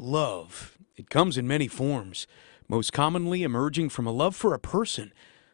Love. It comes in many forms, most commonly emerging from a love for a person,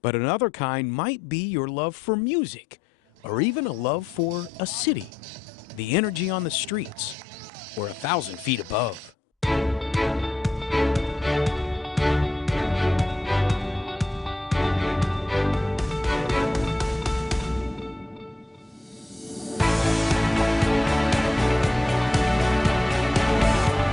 but another kind might be your love for music, or even a love for a city, the energy on the streets, or 1,000 feet above.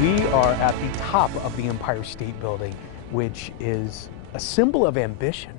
We are at the top of the Empire State Building, which is a symbol of ambition,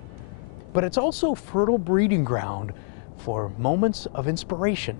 but it's also fertile breeding ground for moments of inspiration,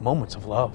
moments of love.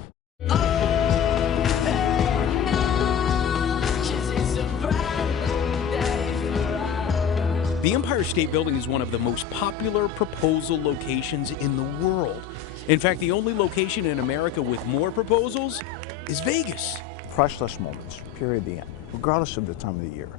The Empire State Building is one of the most popular proposal locations in the world. In fact, the only location in America with more proposals is Vegas. Priceless moments, period, the end, regardless of the time of the year.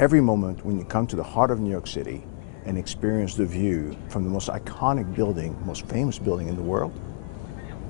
Every moment when you come to the heart of New York City and experience the view from the most iconic building, most famous building in the world,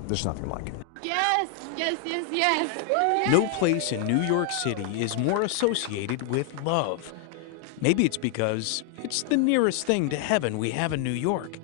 there's nothing like it. Yes, yes, yes, yes. No place in New York City is more associated with love. Maybe it's because it's the nearest thing to heaven we have in New York.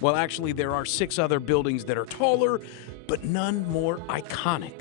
Well, actually, there are 6 other buildings that are taller, but none more iconic.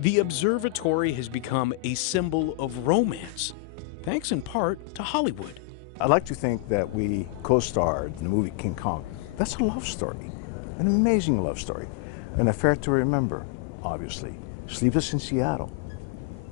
The observatory has become a symbol of romance, thanks in part to Hollywood. I'd like to think that we co-starred in the movie King Kong. That's a love story, an amazing love story, an affair to remember, obviously. Sleepless in Seattle,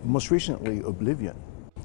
most recently Oblivion.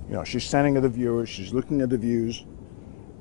You know, she's standing at the viewers, she's looking at the views,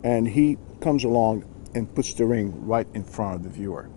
and he comes along and puts the ring right in front of the viewer.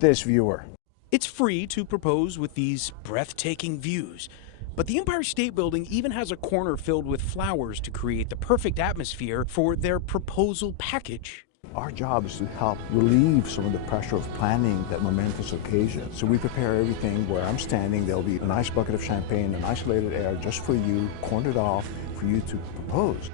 This viewer. It's free to propose with these breathtaking views, but the Empire State Building even has a corner filled with flowers to create the perfect atmosphere for their proposal package. Our job is to help relieve some of the pressure of planning that momentous occasion. So we prepare everything. Where I'm standing, there'll be a nice bucket of champagne, an isolated air just for you, cornered off for you to propose.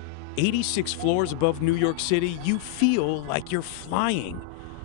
86 floors above New York City, you feel like you're flying.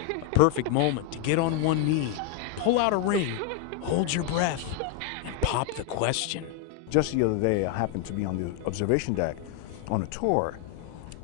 A perfect moment to get on one knee, pull out a ring, hold your breath, and pop the question. Just the other day, I happened to be on the observation deck on a tour,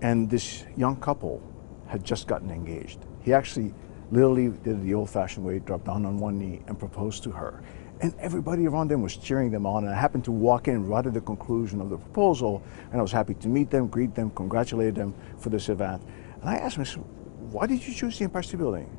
and this young couple had just gotten engaged. He actually literally did it the old-fashioned way, dropped down on one knee and proposed to her. And everybody around them was cheering them on, and I happened to walk in right at the conclusion of the proposal, and I was happy to meet them, greet them, congratulate them for this event. And I asked him, I said, why did you choose the Empire State Building?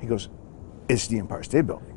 He goes, it's the Empire State Building.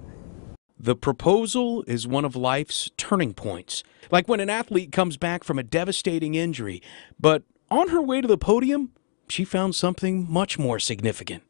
The proposal is one of life's turning points, like when an athlete comes back from a devastating injury, but on her way to the podium, she found something much more significant.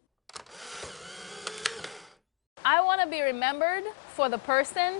I want to be remembered for the person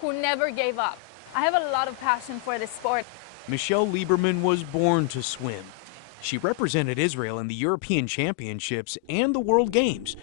who never gave up. I have a lot of passion for this sport. Michelle Lieberman was born to swim. She represented Israel in the European Championships and the World Games.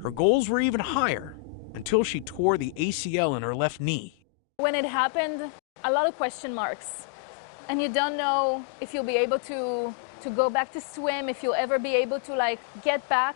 Her goals were even higher until she tore the ACL in her left knee. When it happened, a lot of question marks. And you don't know if you'll be able to go back to swim, if you'll ever be able to get back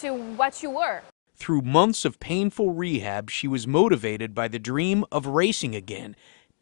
to what you were. Through months of painful rehab, she was motivated by the dream of racing again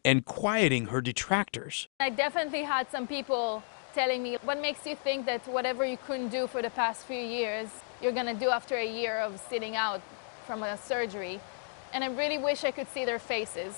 and quieting her detractors. I definitely had some people telling me, what makes you think that whatever you couldn't do for the past few years, you're going to do after a year of sitting out from a surgery? And I really wish I could see their faces.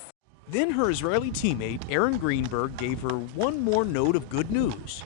Then her Israeli teammate, Aaron Greenberg, gave her one more note of good news.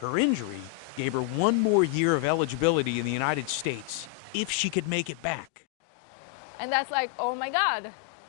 Her injury gave her one more year of eligibility in the United States, if she could make it back. And that's like, oh my God,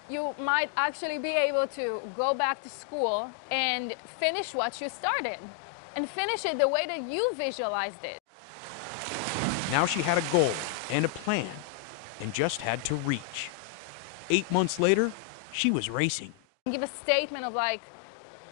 you might actually be able to go back to school and finish what you started, and finish it the way that you visualized it. Now she had a goal and a plan, and just had to reach. 8 months later, she was racing. Give a statement of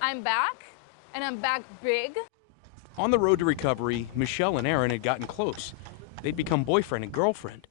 I'm back, and I'm back big. On the road to recovery, Michelle and Aaron had gotten close. They'd become boyfriend and girlfriend.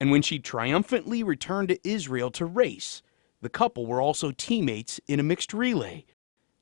And when she triumphantly returned to Israel to race, the couple were also teammates in a mixed relay.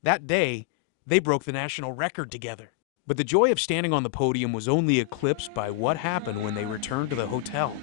That day, they broke the national record together. But the joy of standing on the podium was only eclipsed by what happened when they returned to the hotel.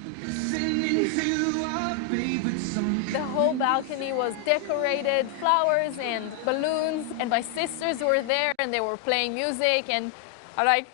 balcony was decorated, flowers and balloons, and my sisters were there and they were playing music, and I'm like,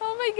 oh my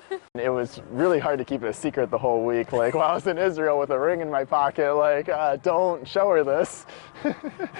God. It was really hard to keep it a secret the whole week. Like, while I was in Israel with a ring in my pocket, like, don't show her this.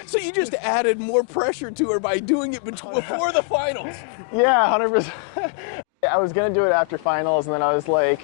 So you just added more pressure to her by doing it before the finals. Yeah, 100%. I was gonna do it after finals, and then I was like,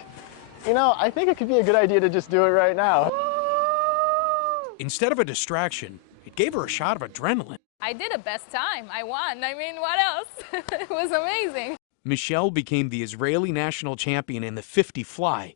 you know, I think it could be a good idea to just do it right now. Instead of a distraction, it gave her a shot of adrenaline. I did a best time. I won. I mean, what else? It was amazing. Michelle became the Israeli national champion in the 50 fly,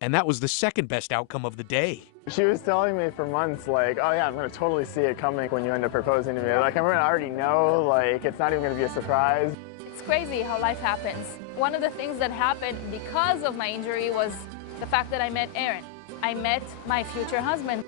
and that was the second best outcome of the day. She was telling me for months, like, oh yeah, I'm gonna totally see it coming when you end up proposing to me. Like, I'm gonna already know, like, it's not even gonna be a surprise. It's crazy how life happens. One of the things that happened because of my injury was the fact that I met Aaron. I met my future husband.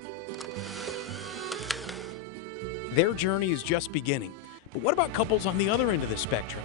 Their journey is just beginning. But what about couples on the other end of the spectrum?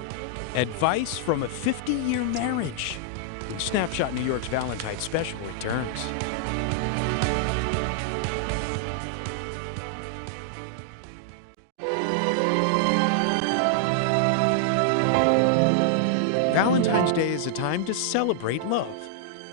Advice from a 50-year marriage. When Snapshot New York's Valentine special returns. Valentine's Day is a time to celebrate love.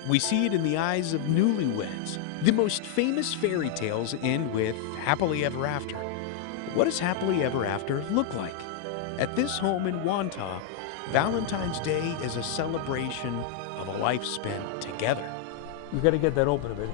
We see it in the eyes of newlyweds. The most famous fairy tales end with happily ever after. What does happily ever after look like? At this home in Wantagh, Valentine's Day is a celebration of a life spent together. You got to get that opener, Betty.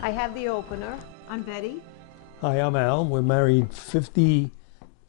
I have the opener. I'm Betty. Hi, I'm Al. We're married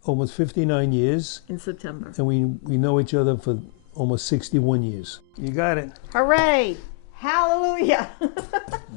almost 59 years, In September. and we know each other for almost 61 years. You got it. Hooray! Hallelujah!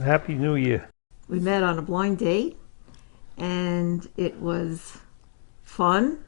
Happy New Year. We met on a blind date, and it was fun.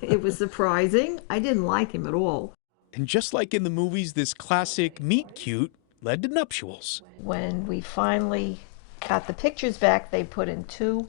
It was surprising. I didn't like him at all. And just like in the movies, this classic meet cute led to nuptials. When we finally got the pictures back, they put in 2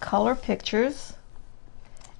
color pictures,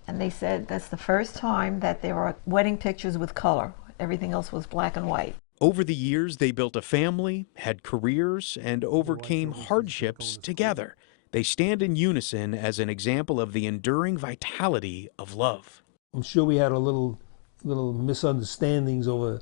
and they said that's the first time that there were wedding pictures with color. Everything else was black and white. Over the years, they built a family, had careers, and overcame hardships together. They stand in unison as an example of the enduring vitality of love. I'm sure we had a little misunderstandings over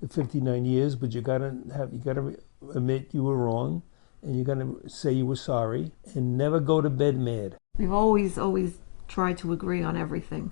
the 59 years, but you gotta admit you were wrong, and you gotta say you were sorry, and never go to bed mad. We've always tried to agree on everything.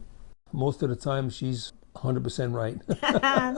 Most of the time, she's 100% right.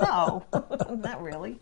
No, not really.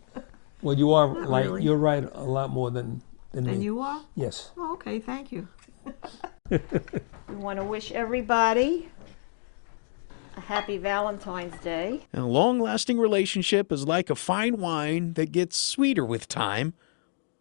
Well, you are Not like really. you're right a lot more than me. And you are? Yes. Oh, okay, thank you. We want to wish everybody a happy Valentine's Day. And a long-lasting relationship is like a fine wine that gets sweeter with time,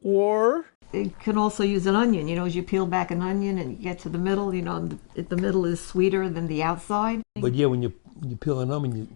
or... You can also use an onion. You know, as you peel back an onion and you get to the middle, you know, the middle is sweeter than the outside. But yeah, when you peel an onion,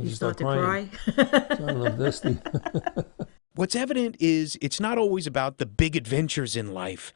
you start to crying. cry. So I don't know if that's the... What's evident is it's not always about the big adventures in life.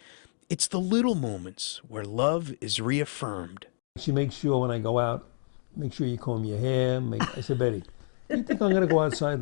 It's the little moments where love is reaffirmed. She makes sure when I go out, make sure you comb your hair. I said, Betty, do you think I'm going to go outside?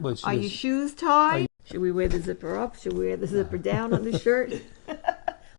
But Are your shoes tied? Should we wear the zipper up? Should we wear the zipper down on the shirt?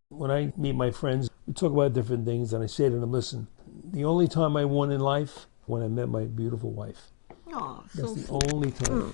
When I meet my friends, we talk about different things, and I say to them, listen, the only time I won in life, when I met my beautiful wife. Oh, That's so the sweet. only time.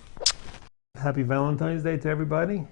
Happy Valentine's Day to everybody.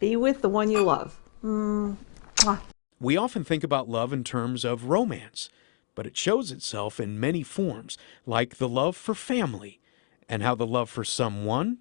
Be with the one you love. Mwah. We often think about love in terms of romance, but it shows itself in many forms, like the love for family, and how the love for someone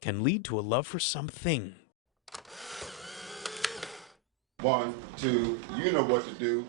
can lead to a love for something. 1, 2, you know what to do.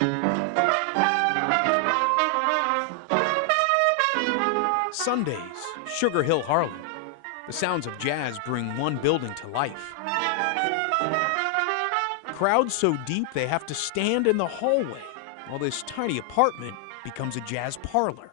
Sundays, Sugar Hill, Harlem. The sounds of jazz bring one building to life. Crowds so deep they have to stand in the hallway, while this tiny apartment becomes a jazz parlor.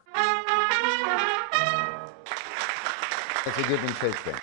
It's a give and take thing.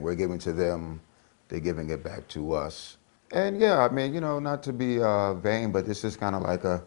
We're giving to them, they're giving it back to us. And yeah, I mean, you know, not to be vain, but this is kind of like a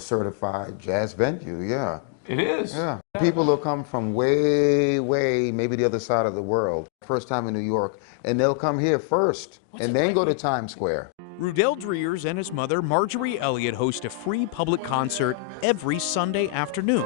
certified jazz venue, yeah. It is. Yeah. People will come from way, maybe the other side of the world. First time in New York, and they'll come here first, and then go to Times Square. Rudell Dreers and his mother, Marjorie Elliott, host a free public concert every Sunday afternoon.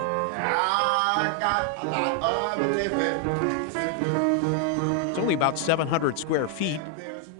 It's only about 700 square feet,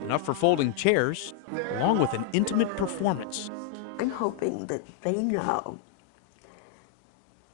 enough for folding chairs, along with an intimate performance. I'm hoping that they know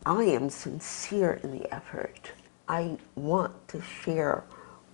I am sincere in the effort. I want to share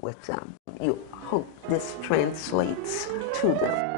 with them. You hope this translates to them.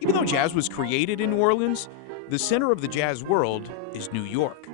Even though jazz was created in New Orleans, the center of the jazz world is New York.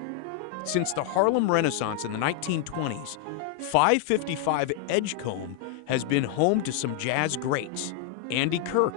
Since the Harlem Renaissance in the 1920s, 555 Edgecombe has been home to some jazz greats. Andy Kirk,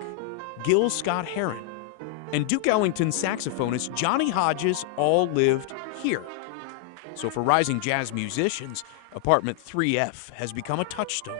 Gil Scott-Heron, and Duke Ellington saxophonist Johnny Hodges all lived here. So for rising jazz musicians, apartment 3F has become a touchstone.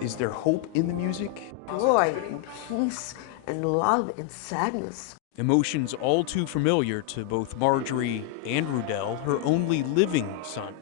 Is there hope in the music? Joy and peace and love and sadness. Emotions all too familiar to both Marjorie and Rudell, her only living son.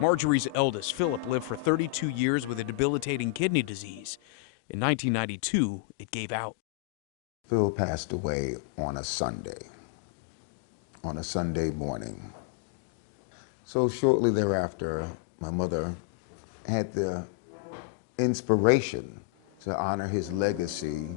Marjorie's eldest, Philip, lived for 32 years with a debilitating kidney disease. In 1992, it gave out. Phil passed away on a Sunday morning. So shortly thereafter, my mother had the inspiration to honor his legacy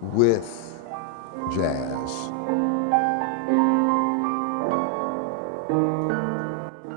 with jazz.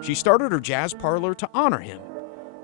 She started her jazz parlor to honor him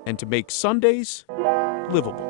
and to make Sundays livable.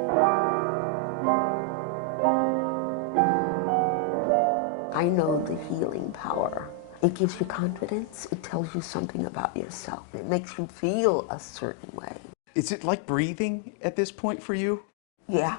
I know the healing power. It gives you confidence. It tells you something about yourself. It makes you feel a certain way. Is it like breathing at this point for you? Yeah.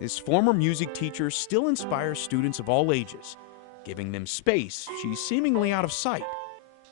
This former music teacher still inspires students of all ages, giving them space. She's seemingly out of sight,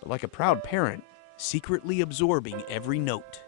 but like a proud parent, secretly absorbing every note.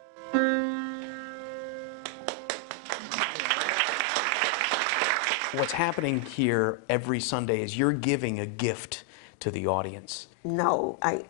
What's happening here every Sunday is you're giving a gift to the audience. No, I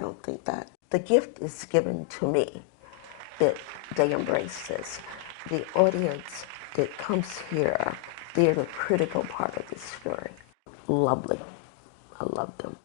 don't think that. The gift is given to me, that they embrace this. The audience that comes here, they're the critical part of this story. Lovely. I love them.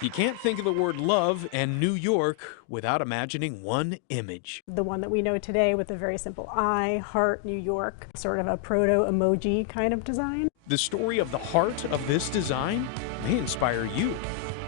You can't think of the word love and New York without imagining one image. The one that we know today with a very simple I, heart, New York, sort of a proto-emoji kind of design. The story of the heart of this design may inspire you.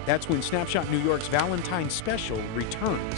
That's when Snapshot New York's Valentine special returns.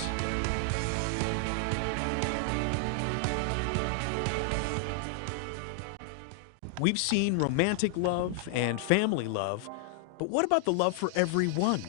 We've seen romantic love and family love, but what about the love for everyone?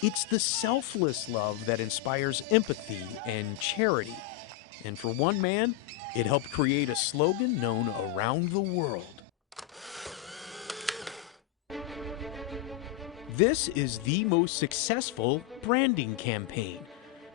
It's the selfless love that inspires empathy and charity. And for one man, it helped create a slogan known around the world. This is the most successful branding campaign.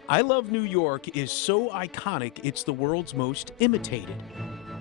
I Love New York is so iconic, it's the world's most imitated.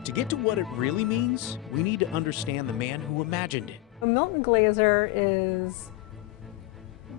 To get to what it really means, we need to understand the man who imagined it. Milton Glaser is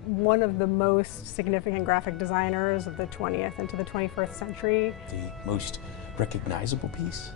one of the most significant graphic designers of the 20th into the 21st century. The most recognizable piece?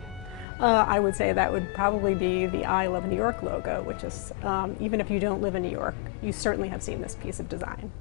I would say that would probably be the I Love New York logo, which is, even if you don't live in New York, you certainly have seen this piece of design.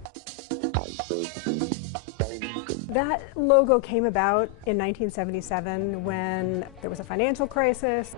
That logo came about in 1977 when there was a financial crisis.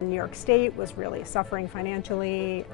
New York State was really suffering financially.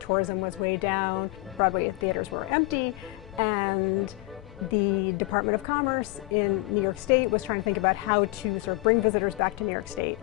Tourism was way down. Broadway theaters were empty, and the Department of Commerce in New York State was trying to think about how to sort of bring visitors back to New York State.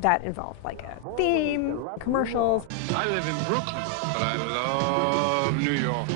That involved like a theme, commercials. I live in Brooklyn, but I love New York.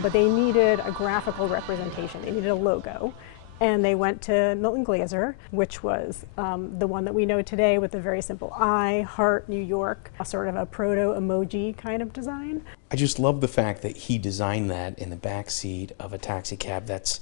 But they needed a graphical representation. They needed a logo. And they went to Milton Glaser, which was the one that we know today with the very simple I, heart, New York, a sort of a proto-emoji kind of design. I just love the fact that he designed that in the back seat of a taxi cab. That's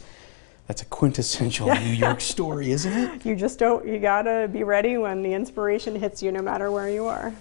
a quintessential New York story, isn't it? You gotta be ready when the inspiration hits you no matter where you are.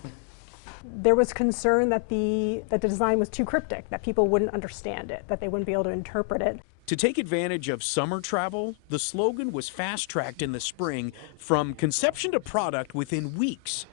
There was concern that the design was too cryptic, that people wouldn't understand it, that they wouldn't be able to interpret it. To take advantage of summer travel, the slogan was fast-tracked in the spring from conception to product within weeks.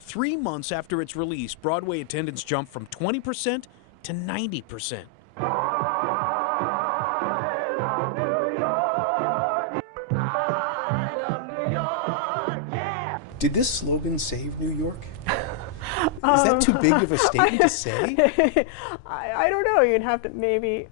3 months after its release, Broadway attendance jumped from 20% to 90%. Did this slogan save New York? Is that too big of a statement to say? I don't know. You'd have to maybe.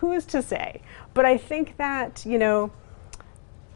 Who's to say? But I think that, you know,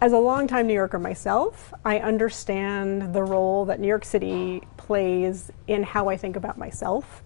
as a longtime New Yorker myself, I understand the role that New York City plays in how I think about myself.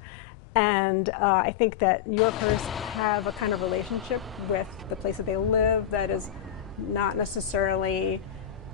And I think that New Yorkers have a kind of relationship with the place that they live that is not necessarily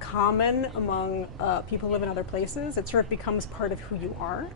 common among people who live in other places. It sort of becomes part of who you are.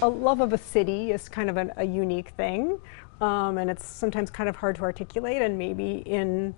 A love of a city is kind of a unique thing, and it's sometimes kind of hard to articulate, and maybe in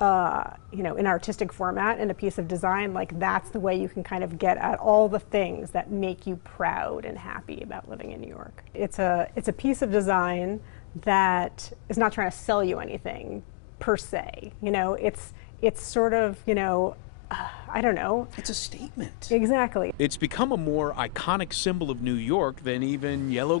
in artistic format, in a piece of design, like that's the way you can kind of get at all the things that make you proud and happy about living in New York. It's a piece of design that is not trying to sell you anything per se. You know, it's sort of, I don't know. It's a statement. Exactly. It's become a more iconic symbol of New York than even yellow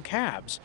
cabs.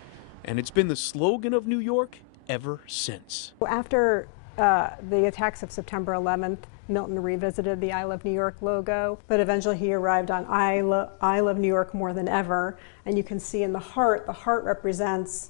And it's been the slogan of New York ever since. After the attacks of September 11th, Milton revisited the I Love New York logo, but eventually he arrived on I Love New York more than ever. And you can see in the heart represents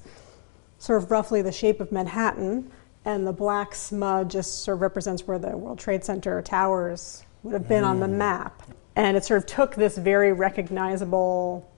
sort of roughly the shape of Manhattan, and the black smudge just sort of represents where the World Trade Center towers would have been on the map. And it sort of took this very recognizable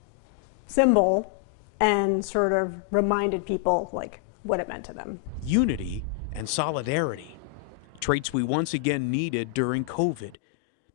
symbol and sort of reminded people like what it meant to them. Unity and solidarity, traits we once again needed during COVID.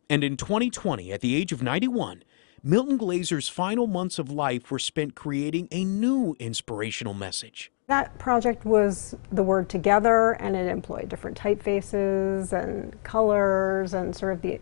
And in 2020, at the age of 91, Milton Glaser's final months of life were spent creating a new inspirational message. That project was the word together, and it employed different typefaces and colors and sort of the,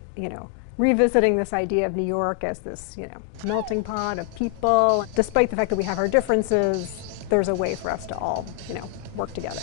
revisiting this idea of New York as this, melting pot of people. Despite the fact that we have our differences, there's a way for us to all, work together.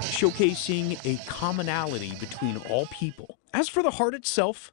Showcasing a commonality between all people. As for the heart itself,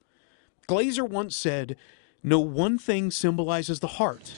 Glaser once said, "No one thing symbolizes the heart.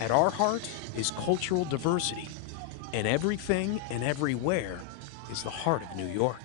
At our heart is cultural diversity, and everything and everywhere is the heart of New York."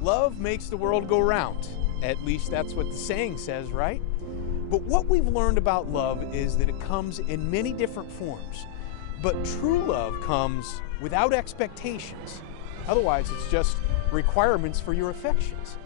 Love makes the world go round. At least that's what the saying says, right? But what we've learned about love is that it comes in many different forms. But true love comes without expectations. Otherwise, it's just requirements for your affections.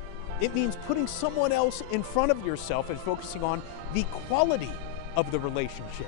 It means putting someone else in front of yourself and focusing on the quality of the relationship.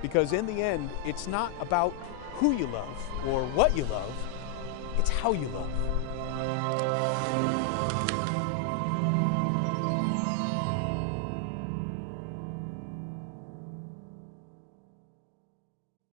Because in the end, it's not about who you love or what you love, it's how you love.